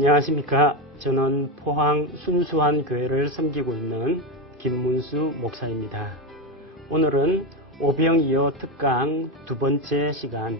안녕하십니까. 저는 포항 순수한 교회를 섬기고 있는 김문수 목사입니다. 오늘은 오병이어 특강 두 번째 시간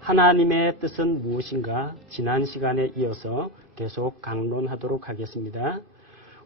하나님의 뜻은 무엇인가 지난 시간에 이어서 계속 강론하도록 하겠습니다.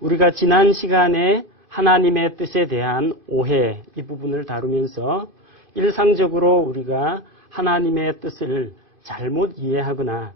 우리가 지난 시간에 하나님의 뜻에 대한 오해 이 부분을 다루면서 일상적으로 우리가 하나님의 뜻을 잘못 이해하거나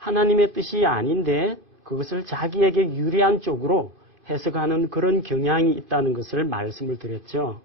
하나님의 뜻이 아닌데 그것을 자기에게 유리한 쪽으로 해석하는 그런 경향이 있다는 것을 말씀을 드렸죠.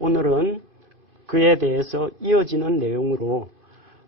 오늘은 그에 대해서 이어지는 내용으로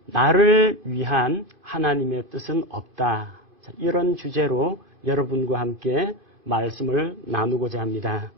나를 위한 하나님의 뜻은 없다. 이런 주제로 여러분과 함께 말씀을 나누고자 합니다.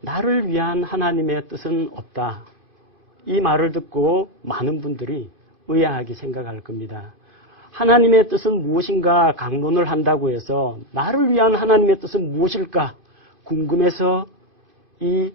나를 위한 하나님의 뜻은 없다. 이 말을 듣고 많은 분들이 의아하게 생각할 겁니다. 하나님의 뜻은 무엇인가 강론을 한다고 해서 나를 위한 하나님의 뜻은 무엇일까 궁금해서 이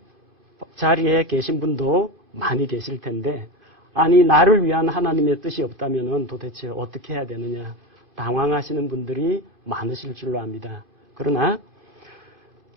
자리에 계신 분도 많이 계실 텐데, 아니 나를 위한 하나님의 뜻이 없다면 도대체 어떻게 해야 되느냐 당황하시는 분들이 많으실 줄로 압니다. 그러나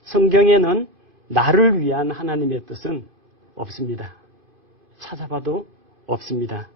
성경에는 나를 위한 하나님의 뜻은 없습니다. 찾아봐도 없습니다.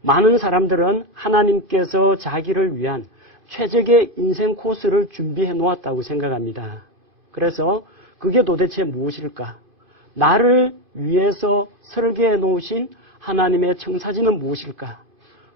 많은 사람들은 하나님께서 자기를 위한 최적의 인생 코스를 준비해 놓았다고 생각합니다. 그래서 그게 도대체 무엇일까? 나를 위해서 설계해 놓으신 하나님의 청사진은 무엇일까?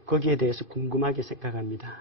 거기에 대해서 궁금하게 생각합니다.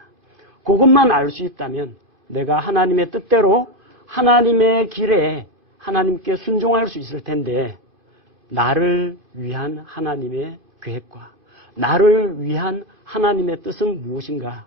그것만 알 수 있다면 내가 하나님의 뜻대로 하나님의 길에 하나님께 순종할 수 있을 텐데, 나를 위한 하나님의 계획과 나를 위한 하나님의 뜻은 무엇인가?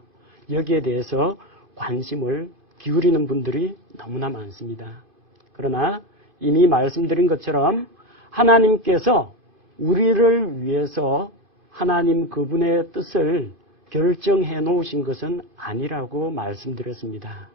여기에 대해서 관심을 기울이는 분들이 너무나 많습니다. 그러나 이미 말씀드린 것처럼 하나님께서 우리를 위해서 하나님 그분의 뜻을 결정해 놓으신 것은 아니라고 말씀드렸습니다.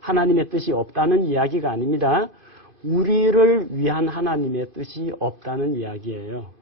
하나님의 뜻이 없다는 이야기가 아닙니다. 우리를 위한 하나님의 뜻이 없다는 이야기예요.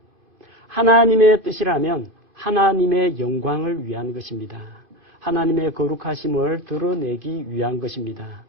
하나님의 뜻이라면 하나님의 영광을 위한 것입니다. 하나님의 거룩하심을 드러내기 위한 것입니다.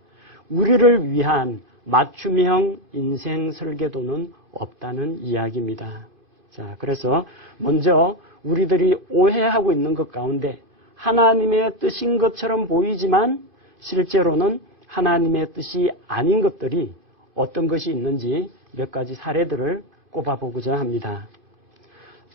우리를 위한 맞춤형 인생 설계도는 없다는 이야기입니다. 자, 그래서 먼저 우리들이 오해하고 있는 것 가운데 하나님의 뜻인 것처럼 보이지만 실제로는 하나님의 뜻이 아닌 것들이 어떤 것이 있는지 몇 가지 사례들을 꼽아보고자 합니다.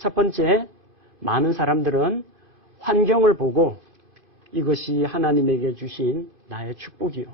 첫 번째, 많은 사람들은 환경을 보고 이것이 하나님에게 주신 나의 축복이요,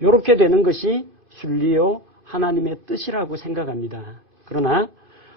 이렇게 되는 것이 순리요 하나님의 뜻이라고 생각합니다. 그러나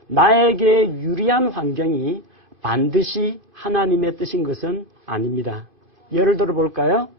나에게 유리한 환경이 반드시 하나님의 뜻인 것은 아닙니다. 예를 들어 볼까요?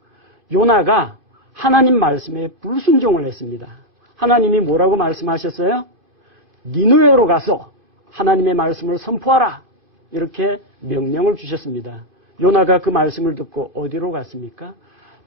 요나가 하나님 말씀에 불순종을 했습니다. 하나님이 뭐라고 말씀하셨어요? 니느웨로 가서 하나님의 말씀을 선포하라, 이렇게 명령을 주셨습니다. 요나가 그 말씀을 듣고 어디로 갔습니까?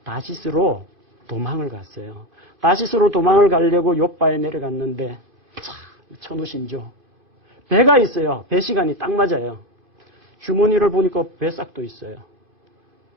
다시스로 도망을 갔어요. 다시스로 도망을 가려고 욥바에 내려갔는데 천우신조 배가 있어요. 배 시간이 딱 맞아요. 주머니를 보니까 배싹도 있어요.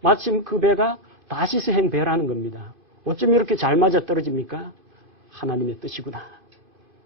마침 그 배가 다시스행 배라는 겁니다. 어쩜 이렇게 잘 맞아떨어집니까? 하나님의 뜻이구나.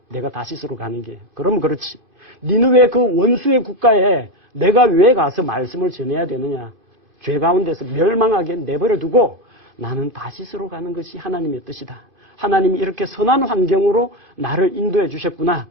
내가 다시스로 가는 게. 그럼 그렇지. 니느웨 그 원수의 국가에 내가 왜 가서 말씀을 전해야 되느냐. 죄 가운데서 멸망하게 내버려 두고 나는 다시스로 가는 것이 하나님의 뜻이다. 하나님이 이렇게 선한 환경으로 나를 인도해 주셨구나.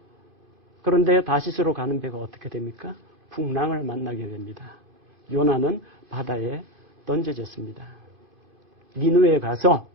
그런데 다시스로 가는 배가 어떻게 됩니까? 풍랑을 만나게 됩니다. 요나는 바다에 던져졌습니다. 니느웨에 가서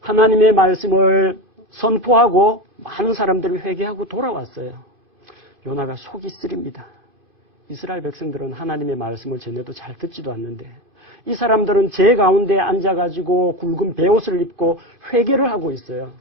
하나님의 말씀을 선포하고 많은 사람들이 회개하고 돌아왔어요. 요나가 속이 쓰립니다. 이스라엘 백성들은 하나님의 말씀을 전해도 잘 듣지도 않는데 이 사람들은 제 가운데 앉아가지고 굵은 베옷을 입고 회개를 하고 있어요.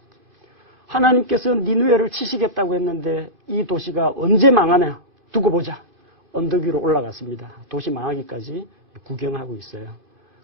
하나님께서 니느웨를 치시겠다고 했는데 이 도시가 언제 망하냐 두고 보자. 언덕 위로 올라갔습니다. 도시 망하기까지 구경하고 있어요.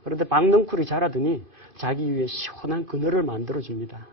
그런데 박넝쿨이 자라더니 자기 위에 시원한 그늘을 만들어줍니다.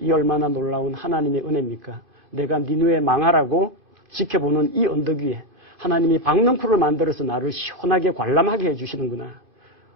이 얼마나 놀라운 하나님의 은혜입니까? 내가 니느웨 망하라고 지켜보는 이 언덕 위에 하나님이 박넝쿨을 만들어서 나를 시원하게 관람하게 해주시는구나.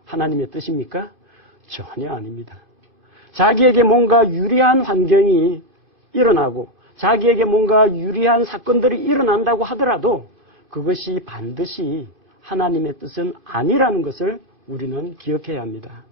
하나님의 뜻입니까? 전혀 아닙니다. 자기에게 뭔가 유리한 환경이 일어나고 자기에게 뭔가 유리한 사건들이 일어난다고 하더라도 그것이 반드시 하나님의 뜻은 아니라는 것을 우리는 기억해야 합니다.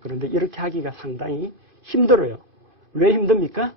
그런데 이렇게 하기가 상당히 힘들어요. 왜 힘듭니까?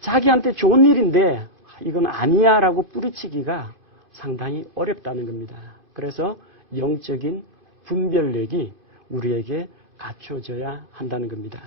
자기한테 좋은 일인데 이건 아니야 라고 뿌리치기가 상당히 어렵다는 겁니다. 그래서 영적인 분별력이 우리에게 갖춰져야 한다는 겁니다.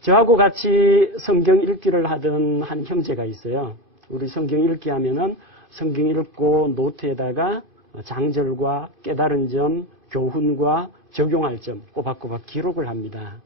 저하고 같이 성경 읽기를 하던 한 형제가 있어요. 우리 성경 읽기 하면은 성경 읽고 노트에다가 장절과 깨달은 점, 교훈과 적용할 점 꼬박꼬박 기록을 합니다.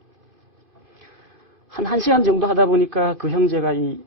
한 1시간 정도 하다 보니까 그 형제가 이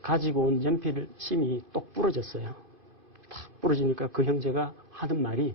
가지고 온 연필심이 똑 부러졌어요. 탁 부러지니까 그 형제가 하는 말이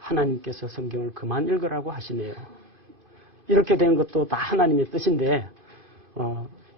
하나님께서 성경을 그만 읽으라고 하시네요. 이렇게 된 것도 다 하나님의 뜻인데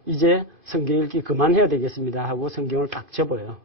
이제 성경 읽기 그만해야 되겠습니다 하고 성경을 딱 접어요.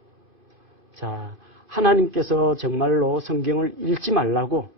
자, 하나님께서 정말로 성경을 읽지 말라고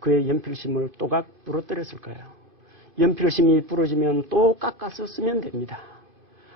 그의 연필심을 또각 부러뜨렸을까요? 연필심이 부러지면 또 깎아서 쓰면 됩니다.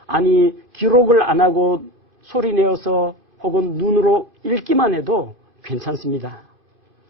아니 기록을 안 하고 소리 내어서 혹은 눈으로 읽기만 해도 괜찮습니다.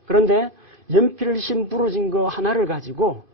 그런데 연필심 부러진 거 하나를 가지고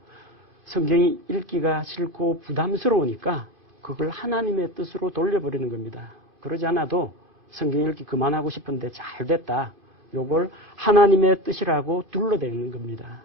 성경이 읽기가 싫고 부담스러우니까 그걸 하나님의 뜻으로 돌려버리는 겁니다. 그러지 않아도 성경 읽기 그만하고 싶은데 잘 됐다. 요걸 하나님의 뜻이라고 둘러대는 겁니다.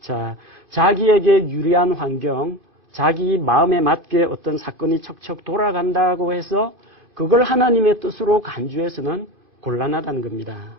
자, 자기에게 유리한 환경, 자기 마음에 맞게 어떤 사건이 척척 돌아간다고 해서 그걸 하나님의 뜻으로 간주해서는 곤란하다는 겁니다.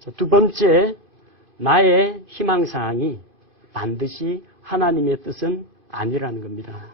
자, 두 번째, 나의 희망사항이 반드시 하나님의 뜻은 아니라는 겁니다.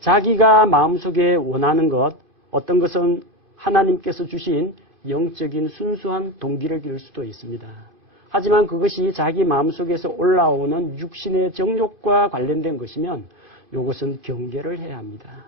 자기가 마음속에 원하는 것, 어떤 것은 하나님께서 주신 영적인 순수한 동기력일 수도 있습니다. 하지만 그것이 자기 마음속에서 올라오는 육신의 정욕과 관련된 것이면 이것은 경계를 해야 합니다.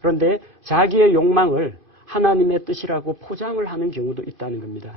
그런데 자기의 욕망을 하나님의 뜻이라고 포장을 하는 경우도 있다는 겁니다.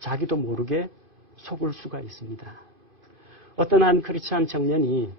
자기도 모르게 속을 수가 있습니다. 어떤 한 크리스찬 청년이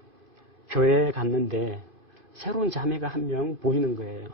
교회에 갔는데 새로운 자매가 한 명 보이는 거예요.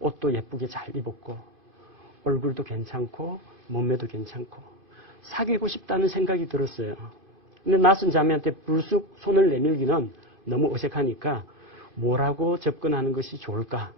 옷도 예쁘게 잘 입었고 얼굴도 괜찮고 몸매도 괜찮고 사귀고 싶다는 생각이 들었어요. 근데 낯선 자매한테 불쑥 손을 내밀기는 너무 어색하니까 뭐라고 접근하는 것이 좋을까?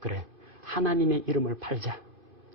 그래, 하나님의 이름을 팔자.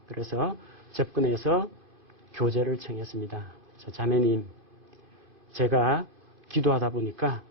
그래서 접근해서 교제를 청했습니다. 저 자매님, 제가 기도하다 보니까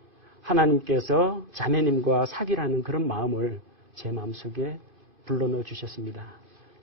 하나님께서 자매님과 사귀라는 그런 마음을 제 마음속에 불러넣어 주셨습니다.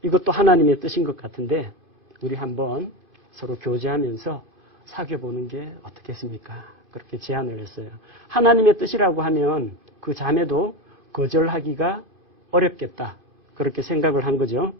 이것도 하나님의 뜻인 것 같은데 우리 한번 서로 교제하면서 사귀어보는 게 어떻겠습니까? 그렇게 제안을 했어요. 하나님의 뜻이라고 하면 그 자매도 거절하기가 어렵겠다. 그렇게 생각을 한 거죠.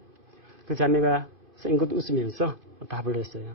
그 자매가 쌩긋 웃으면서 답을 했어요.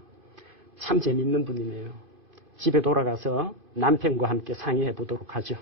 참 재밌는 분이네요. 집에 돌아가서 남편과 함께 상의해 보도록 하죠.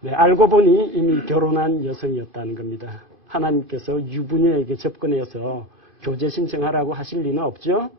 네, 알고 보니 이미 결혼한 여성이었다는 겁니다. 하나님께서 유부녀에게 접근해서 교제 신청하라고 하실 리는 없죠?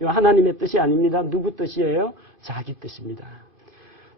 이거 하나님의 뜻이 아닙니다. 누구 뜻이에요? 자기 뜻입니다.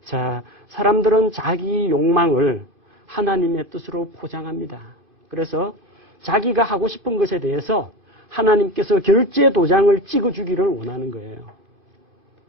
자, 사람들은 자기 욕망을 하나님의 뜻으로 포장합니다. 그래서 자기가 하고 싶은 것에 대해서 하나님께서 결제 도장을 찍어주기를 원하는 거예요.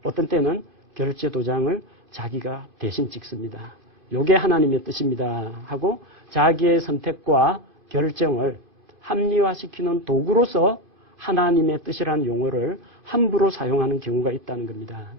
어떤 때는 결제 도장을 자기가 대신 찍습니다. 이게 하나님의 뜻입니다 하고 자기의 선택과 결정을 합리화시키는 도구로서 하나님의 뜻이라는 용어를 함부로 사용하는 경우가 있다는 겁니다.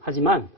하지만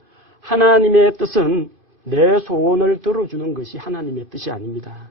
하나님의 뜻은 내 소원을 들어주는 것이 하나님의 뜻이 아닙니다.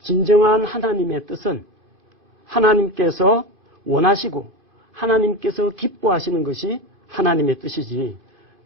진정한 하나님의 뜻은 하나님께서 원하시고 하나님께서 기뻐하시는 것이 하나님의 뜻이지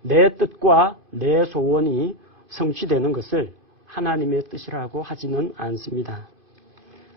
내 뜻과 내 소원이 성취되는 것을 하나님의 뜻이라고 하지는 않습니다.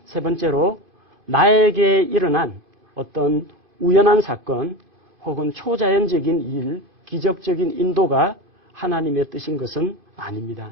세 번째로 나에게 일어난 어떤 우연한 사건 혹은 초자연적인 일, 기적적인 인도가 하나님의 뜻인 것은 아닙니다.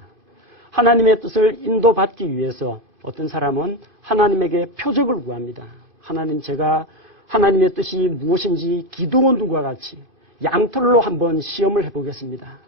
하나님의 뜻을 인도받기 위해서 어떤 사람은 하나님에게 표적을 구합니다. 하나님, 제가 하나님의 뜻이 무엇인지 기도원과 같이 양털로 한번 시험을 해보겠습니다.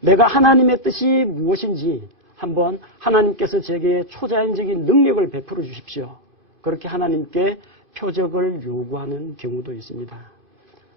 내가 하나님의 뜻이 무엇인지 한번 하나님께서 제게 초자연적인 능력을 베풀어 주십시오. 그렇게 하나님께 표적을 요구하는 경우도 있습니다.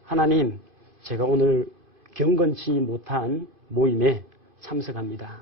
하나님, 제가 오늘 경건치 못한 모임에 참석합니다.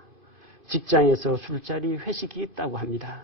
직장에서 술자리 회식이 있다고 합니다.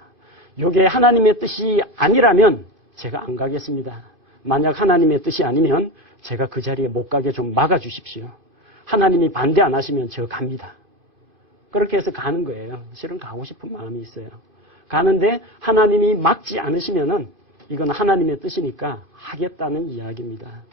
이게 하나님의 뜻이 아니라면 제가 안 가겠습니다. 만약 하나님의 뜻이 아니면 제가 그 자리에 못 가게 좀 막아주십시오. 하나님이 반대 안 하시면 저 갑니다. 그렇게 해서 가는 거예요. 실은 가고 싶은 마음이 있어요. 가는데 하나님이 막지 않으시면은 이건 하나님의 뜻이니까 하겠다는 이야기입니다.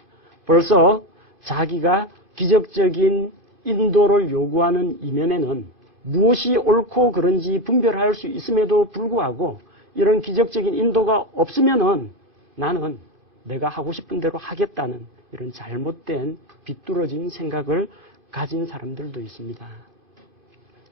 벌써 자기가 기적적인 인도를 요구하는 이면에는 무엇이 옳고 그른지 분별할 수 있음에도 불구하고 이런 기적적인 인도가 없으면은 나는 내가 하고 싶은 대로 하겠다는 이런 잘못된 비뚤어진 생각을 가진 사람들도 있습니다.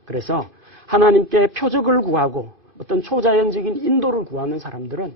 그래서 하나님께 표적을 구하고 어떤 초자연적인 인도를 구하는 사람들은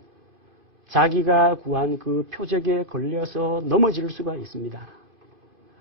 자기가 구한 그 표적에 걸려서 넘어질 수가 있습니다.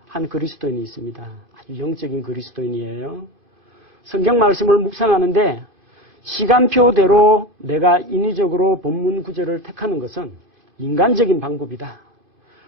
한 그리스도인이 있습니다. 아주 영적인 그리스도인이에요. 성경 말씀을 묵상하는데 시간표대로 내가 인위적으로 본문 구절을 택하는 것은 인간적인 방법이다.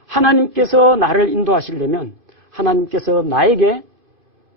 하나님께서 나를 인도하시려면 하나님께서 나에게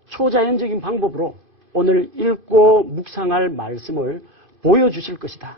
초자연적인 방법으로 오늘 읽고 묵상할 말씀을 보여주실 것이다.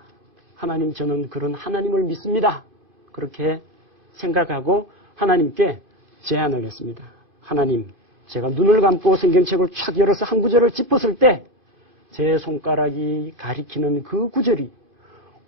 하나님, 저는 그런 하나님을 믿습니다. 그렇게 생각하고 하나님께 제안을 했습니다. 하나님, 제가 눈을 감고 성경책을 촥 열어서 한 구절을 짚었을 때 제 손가락이 가리키는 그 구절이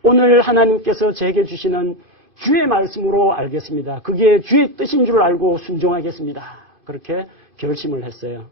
오늘 하나님께서 제게 주시는 주의 말씀으로 알겠습니다. 그게 주의 뜻인 줄 알고 순종하겠습니다. 그렇게 결심을 했어요.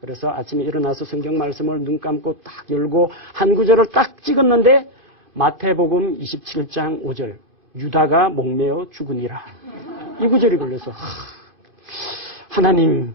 그래서 아침에 일어나서 성경 말씀을 눈 감고 딱 열고 한 구절을 딱 찍었는데 마태복음 27장 5절 유다가 목매어 죽으니라. 이 구절이 걸려서 하나님,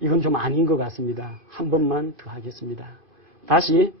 이건 좀 아닌 것 같습니다. 한 번만 더 하겠습니다. 다시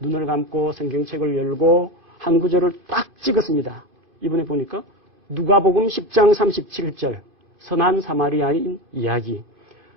눈을 감고 성경책을 열고 한 구절을 딱 찍었습니다. 이번에 보니까 누가복음 10장 37절 선한 사마리아인 이야기.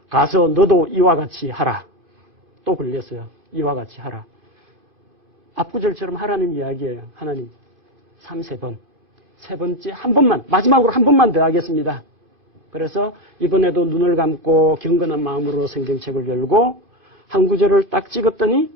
가서 너도 이와 같이 하라. 또 걸렸어요. 이와 같이 하라. 앞구절처럼 하라는 이야기예요. 하나님, 3번. 세 번째 한 번만, 마지막으로 한 번만 더 하겠습니다. 그래서 이번에도 눈을 감고 경건한 마음으로 성경책을 열고 한 구절을 딱 찍었더니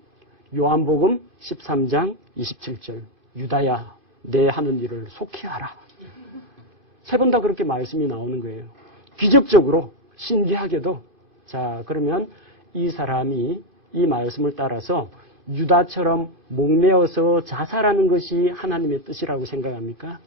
요한복음 13장 27절 유다야, 내 하는 일을 속히 하라. 세 번 다 그렇게 말씀이 나오는 거예요. 기적적으로, 신기하게도. 자, 그러면 이 사람이 이 말씀을 따라서 유다처럼 목매어서 자살하는 것이 하나님의 뜻이라고 생각합니까?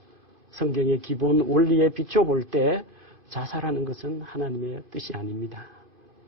성경의 기본 원리에 비춰볼 때 자살하는 것은 하나님의 뜻이 아닙니다.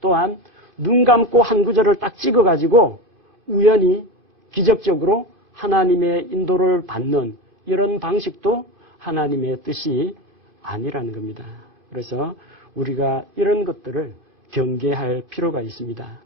또한 눈 감고 한 구절을 딱 찍어가지고 우연히 기적적으로 하나님의 인도를 받는 이런 방식도 하나님의 뜻이 아니라는 겁니다. 그래서 우리가 이런 것들을 경계할 필요가 있습니다.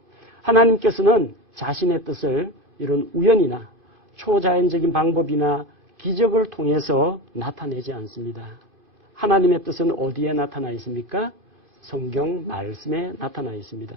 하나님께서는 자신의 뜻을 이런 우연이나 초자연적인 방법이나 기적을 통해서 나타내지 않습니다. 하나님의 뜻은 어디에 나타나 있습니까? 성경 말씀에 나타나 있습니다.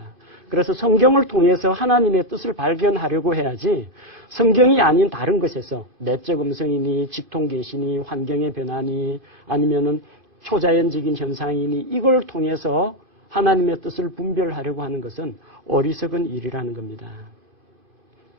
그래서 성경을 통해서 하나님의 뜻을 발견하려고 해야지 성경이 아닌 다른 것에서 내적 음성이니 직통계시니 환경의 변화니 아니면은 초자연적인 현상이니 이걸 통해서 하나님의 뜻을 분별하려고 하는 것은 어리석은 일이라는 겁니다.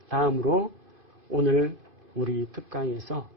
다음으로 오늘 우리 특강에서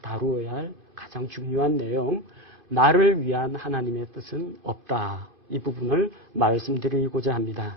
다루어야 할 가장 중요한 내용, 나를 위한 하나님의 뜻은 없다. 이 부분을 말씀드리고자 합니다.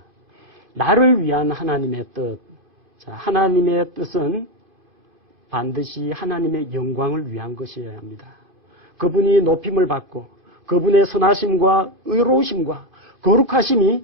나를 위한 하나님의 뜻. 자, 하나님의 뜻은 반드시 하나님의 영광을 위한 것이어야 합니다. 그분이 높임을 받고 그분의 선하심과 의로우심과 거룩하심이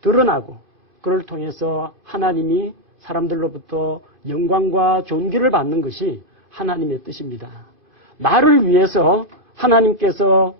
드러나고 그를 통해서 하나님이 사람들로부터 영광과 존귀를 받는 것이 하나님의 뜻입니다. 나를 위해서 하나님께서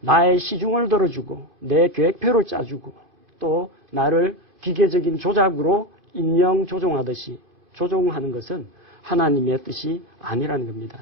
나의 시중을 들어주고 내 계획표를 짜주고 또 나를 기계적인 조작으로 인명 조종하듯이 조종하는 것은 하나님의 뜻이 아니라는 겁니다.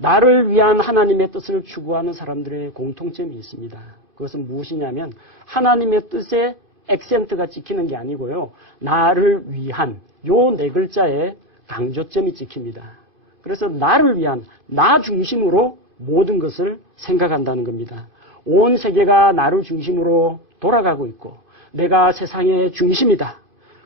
나를 위한 하나님의 뜻을 추구하는 사람들의 공통점이 있습니다. 그것은 무엇이냐면 하나님의 뜻에 액센트가 찍히는 게 아니고요. 나를 위한 요 네 글자에 강조점이 찍힙니다. 그래서 나를 위한 나 중심으로 모든 것을 생각한다는 겁니다. 온 세계가 나를 중심으로 돌아가고 있고 내가 세상의 중심이다.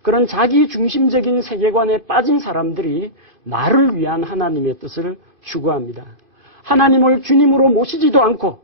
그런 자기 중심적인 세계관에 빠진 사람들이 나를 위한 하나님의 뜻을 추구합니다. 하나님을 주님으로 모시지도 않고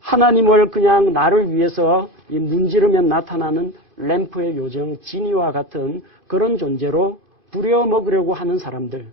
하나님을 그냥 나를 위해서 문지르면 나타나는 램프의 요정 지니와 같은 그런 존재로 부려먹으려고 하는 사람들,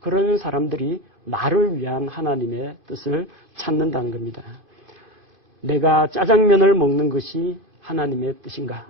그런 사람들이 나를 위한 하나님의 뜻을 찾는다는 겁니다. 내가 짜장면을 먹는 것이 하나님의 뜻인가?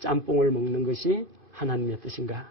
짬뽕을 먹는 것이 하나님의 뜻인가?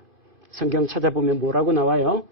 성경 찾아보면 뭐라고 나와요?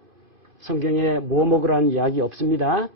성경에 뭐 먹으라는 이야기 없습니다.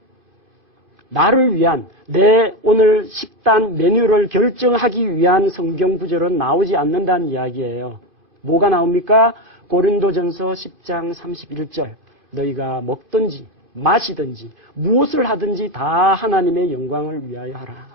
나를 위한 내 오늘 식단 메뉴를 결정하기 위한 성경 구절은 나오지 않는다는 이야기예요. 뭐가 나옵니까? 고린도전서 10장 31절 너희가 먹든지 마시든지 무엇을 하든지 다 하나님의 영광을 위하여 하라.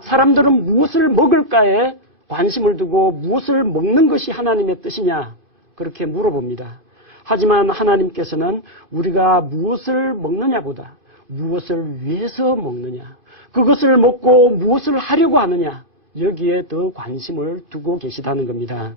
사람들은 무엇을 먹을까에 관심을 두고 무엇을 먹는 것이 하나님의 뜻이냐 그렇게 물어봅니다. 하지만 하나님께서는 우리가 무엇을 먹느냐보다 무엇을 위해서 먹느냐, 그것을 먹고 무엇을 하려고 하느냐 여기에 더 관심을 두고 계시다는 겁니다.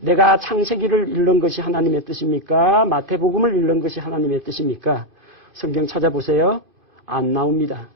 내가 창세기를 읽는 것이 하나님의 뜻입니까? 마태복음을 읽는 것이 하나님의 뜻입니까? 성경 찾아보세요. 안 나옵니다.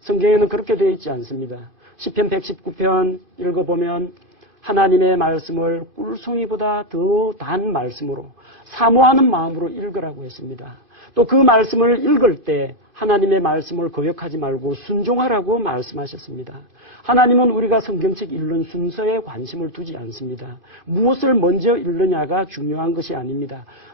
성경에는 그렇게 되어 있지 않습니다. 시편 119편 읽어보면 하나님의 말씀을 꿀송이보다 더 단 말씀으로 사모하는 마음으로 읽으라고 했습니다. 또 그 말씀을 읽을 때 하나님의 말씀을 거역하지 말고 순종하라고 말씀하셨습니다. 하나님은 우리가 성경책 읽는 순서에 관심을 두지 않습니다. 무엇을 먼저 읽느냐가 중요한 것이 아닙니다.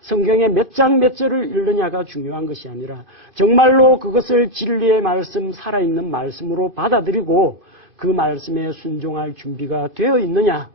성경의 몇 장 몇 절을 읽느냐가 중요한 것이 아니라 정말로 그것을 진리의 말씀, 살아있는 말씀으로 받아들이고 그 말씀에 순종할 준비가 되어 있느냐,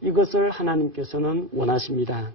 이것을 하나님께서는 원하십니다.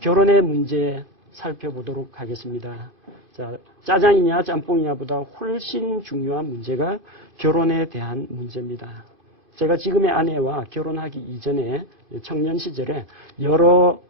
결혼의 문제 살펴보도록 하겠습니다. 자, 짜장이냐 짬뽕이냐보다 훨씬 중요한 문제가 결혼에 대한 문제입니다. 제가 지금의 아내와 결혼하기 이전에 청년 시절에 여러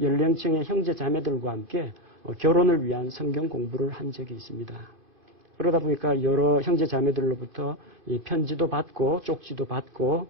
연령층의 형제 자매들과 함께 결혼을 위한 성경 공부를 한 적이 있습니다. 그러다 보니까 여러 형제 자매들로부터 편지도 받고 쪽지도 받고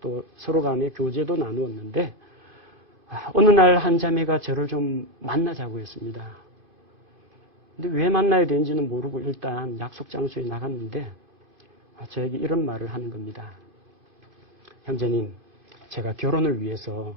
또 서로 간에 교제도 나누었는데 어느 날 한 자매가 저를 좀 만나자고 했습니다. 근데 왜 만나야 되는지는 모르고 일단 약속 장소에 나갔는데 저에게 이런 말을 하는 겁니다. 형제님, 제가 결혼을 위해서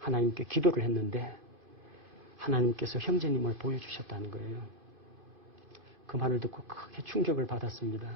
하나님께 기도를 했는데 하나님께서 형제님을 보여주셨다는 거예요. 그 말을 듣고 크게 충격을 받았습니다.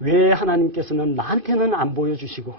왜 하나님께서는 나한테는 안 보여주시고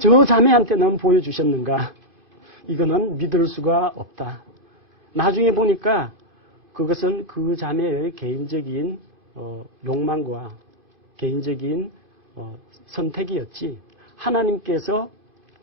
저 자매한테는 보여주셨는가? 이거는 믿을 수가 없다. 나중에 보니까 그것은 그 자매의 개인적인 욕망과 개인적인 선택이었지 하나님께서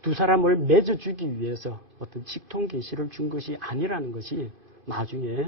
두 사람을 맺어주기 위해서 어떤 직통 계시를 준 것이 아니라는 것이 나중에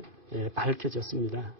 밝혀졌습니다.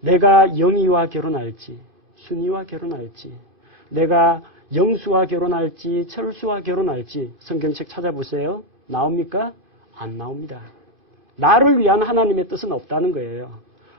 내가 영희와 결혼할지 순희와 결혼할지 내가 영수와 결혼할지 철수와 결혼할지 성경책 찾아보세요. 나옵니까? 안 나옵니다. 나를 위한 하나님의 뜻은 없다는 거예요.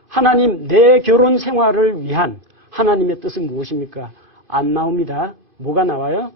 하나님, 내 결혼 생활을 위한 하나님의 뜻은 무엇입니까? 안 나옵니다. 뭐가 나와요?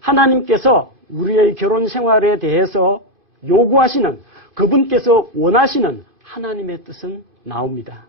하나님께서 우리의 결혼 생활에 대해서 요구하시는, 그분께서 원하시는 하나님의 뜻은 나옵니다.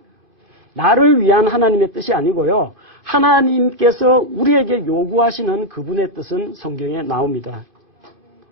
나를 위한 하나님의 뜻이 아니고요. 하나님께서 우리에게 요구하시는 그분의 뜻은 성경에 나옵니다.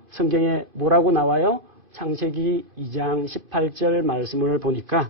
성경에 뭐라고 나와요? 창세기 2장 18절 말씀을 보니까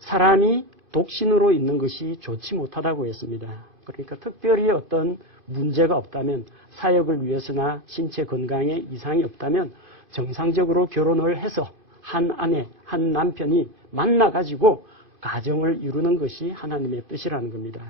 사람이 독신으로 있는 것이 좋지 못하다고 했습니다. 그러니까 특별히 어떤 문제가 없다면 사역을 위해서나 신체 건강에 이상이 없다면 정상적으로 결혼을 해서 한 아내, 한 남편이 만나가지고 가정을 이루는 것이 하나님의 뜻이라는 겁니다.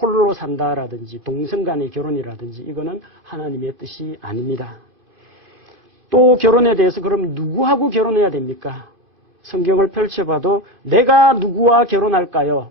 홀로 산다라든지 동성 간의 결혼이라든지 이거는 하나님의 뜻이 아닙니다. 또 결혼에 대해서 그럼 누구하고 결혼해야 됩니까? 성경을 펼쳐봐도 내가 누구와 결혼할까요?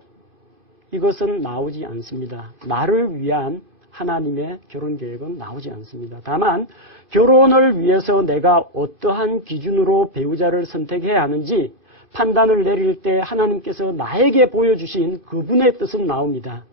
이것은 나오지 않습니다. 나를 위한 하나님의 결혼 계획은 나오지 않습니다. 다만 결혼을 위해서 내가 어떠한 기준으로 배우자를 선택해야 하는지 판단을 내릴 때 하나님께서 나에게 보여주신 그분의 뜻은 나옵니다.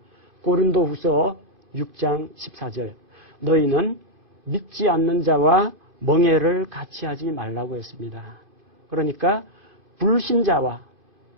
고린도후서 6장 14절 너희는 믿지 않는 자와 멍해를 같이 하지 말라고 했습니다. 그러니까 불신자와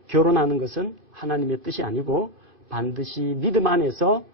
결혼하는 것은 하나님의 뜻이 아니고 반드시 믿음 안에서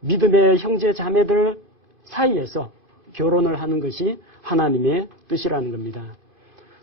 믿음의 형제 자매들 사이에서 결혼을 하는 것이 하나님의 뜻이라는 겁니다.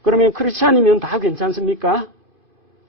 그러면 크리스찬이면 다 괜찮습니까?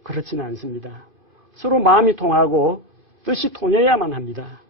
그렇지는 않습니다. 서로 마음이 통하고 뜻이 통해야만 합니다.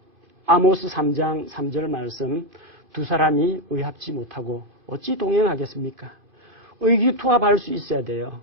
아모스 3장 3절 말씀 두 사람이 의합지 못하고 어찌 동행하겠습니까? 의기투합할 수 있어야 돼요.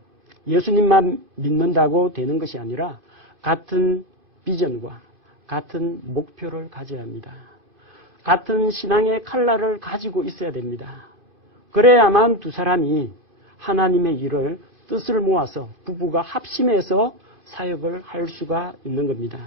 예수님만 믿는다고 되는 것이 아니라 같은 비전과 같은 목표를 가져야 합니다. 같은 신앙의 칼날을 가지고 있어야 됩니다. 그래야만 두 사람이 하나님의 일을 뜻을 모아서 부부가 합심해서 사역을 할 수가 있는 겁니다.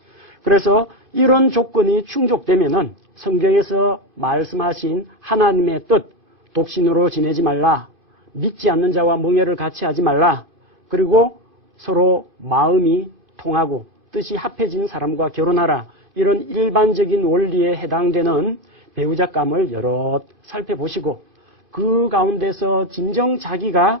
그래서 이런 조건이 충족되면은 성경에서 말씀하신 하나님의 뜻, 독신으로 지내지 말라, 믿지 않는 자와 멍해를 같이 하지 말라, 그리고 서로 마음이 통하고 뜻이 합해진 사람과 결혼하라, 이런 일반적인 원리에 해당되는 배우자감을 여럿 살펴보시고 그 가운데서 진정 자기가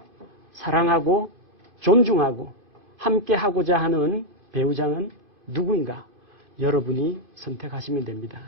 사랑하고 존중하고 함께하고자 하는 배우자는 누구인가? 여러분이 선택하시면 됩니다.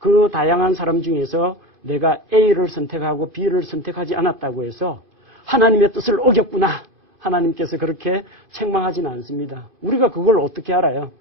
그 다양한 사람 중에서 내가 A를 선택하고 B를 선택하지 않았다고 해서 하나님의 뜻을 어겼구나, 하나님께서 그렇게 책망하지는 않습니다. 우리가 그걸 어떻게 알아요?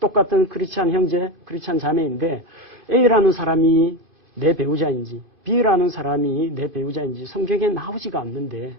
똑같은 크리스찬 형제, 크리스찬 자매인데 A라는 사람이 내 배우자인지 B라는 사람이 내 배우자인지 성경에 나오지가 않는데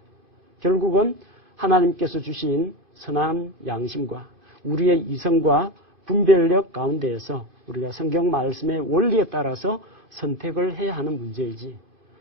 결국은 하나님께서 주신 선한 양심과 우리의 이성과 분별력 가운데에서 우리가 성경 말씀의 원리에 따라서 선택을 해야 하는 문제이지,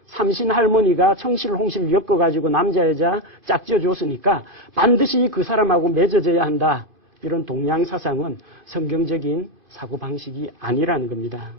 삼신 할머니가 청실 홍실 엮어가지고 남자 여자 짝지어줬으니까 반드시 그 사람하고 맺어져야 한다, 이런 동양 사상은 성경적인 사고방식이 아니라는 겁니다.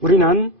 우리는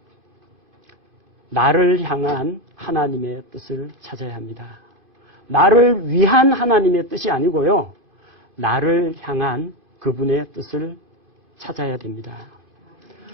나를 향한 하나님의 뜻을 찾아야 합니다. 나를 위한 하나님의 뜻이 아니고요, 나를 향한 그분의 뜻을 찾아야 됩니다.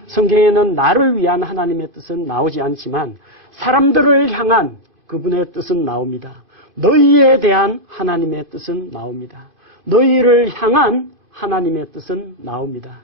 성경에는 나를 위한 하나님의 뜻은 나오지 않지만 사람들을 향한 그분의 뜻은 나옵니다. 너희에 대한 하나님의 뜻은 나옵니다. 너희를 향한 하나님의 뜻은 나옵니다.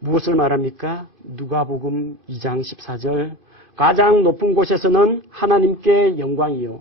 무엇을 말합니까? 누가복음 2장 14절 가장 높은 곳에서는 하나님께 영광이요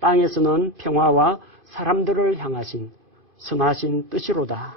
땅에서는 평화와 사람들을 향하신 선하신 뜻이로다.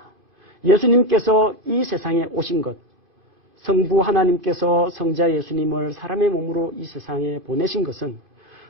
예수님께서 이 세상에 오신 것, 성부 하나님께서 성자 예수님을 사람의 몸으로 이 세상에 보내신 것은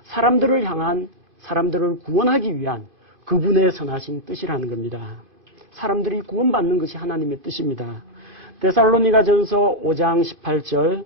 사람들을 향한, 사람들을 구원하기 위한 그분의 선하신 뜻이라는 겁니다. 사람들이 구원받는 것이 하나님의 뜻입니다. 데살로니가전서 5장 18절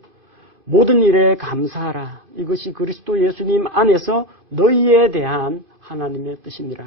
모든 일에 감사하라. 이것이 그리스도 예수님 안에서 너희에 대한 하나님의 뜻입니다.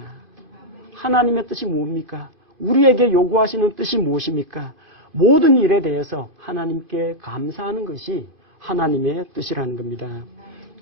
하나님의 뜻이 뭡니까? 우리에게 요구하시는 뜻이 무엇입니까? 모든 일에 대해서 하나님께 감사하는 것이 하나님의 뜻이라는 겁니다.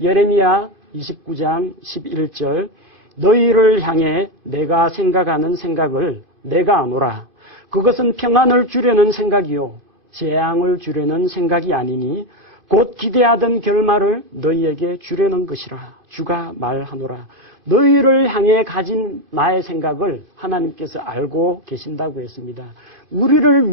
예레미야 29장 11절 너희를 향해 내가 생각하는 생각을 내가 아노라. 그것은 평안을 주려는 생각이요 재앙을 주려는 생각이 아니니 곧 기대하던 결말을 너희에게 주려는 것이라. 주가 말하노라. 너희를 향해 가진 나의 생각을 하나님께서 알고 계신다고 했습니다. 우리를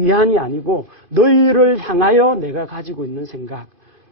위한이 아니고 너희를 향하여 내가 가지고 있는 생각,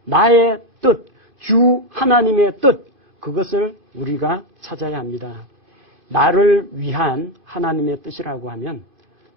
나의 뜻, 주 하나님의 뜻, 그것을 우리가 찾아야 합니다. 나를 위한 하나님의 뜻이라고 하면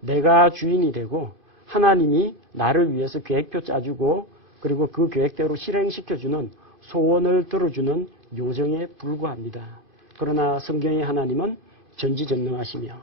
내가 주인이 되고 하나님이 나를 위해서 계획표 짜주고 그리고 그 계획대로 실행시켜주는 소원을 들어주는 요정에 불과합니다. 그러나 성경의 하나님은 전지전능하시며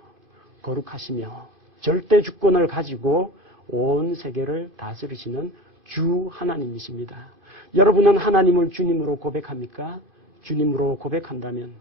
거룩하시며 절대 주권을 가지고 온 세계를 다스리시는 주 하나님이십니다. 여러분은 하나님을 주님으로 고백합니까? 주님으로 고백한다면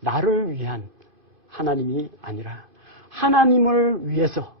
나를 위한 하나님이 아니라 하나님을 위해서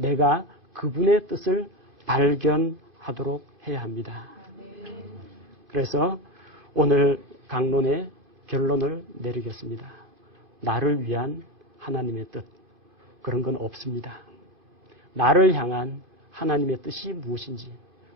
내가 그분의 뜻을 발견하도록 해야 합니다. 그래서 오늘 강론의 결론을 내리겠습니다. 나를 위한 하나님의 뜻, 그런 건 없습니다. 나를 향한 하나님의 뜻이 무엇인지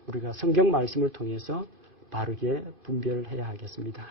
우리가 성경 말씀을 통해서 바르게 분별해야 하겠습니다.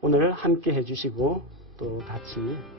오늘 함께 해주시고 또 같이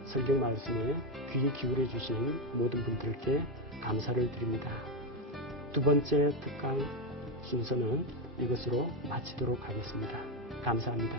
성경 말씀에 귀 기울여 주신 모든 분들께 감사를 드립니다. 두 번째 특강 순서는 이것으로 마치도록 하겠습니다. 감사합니다.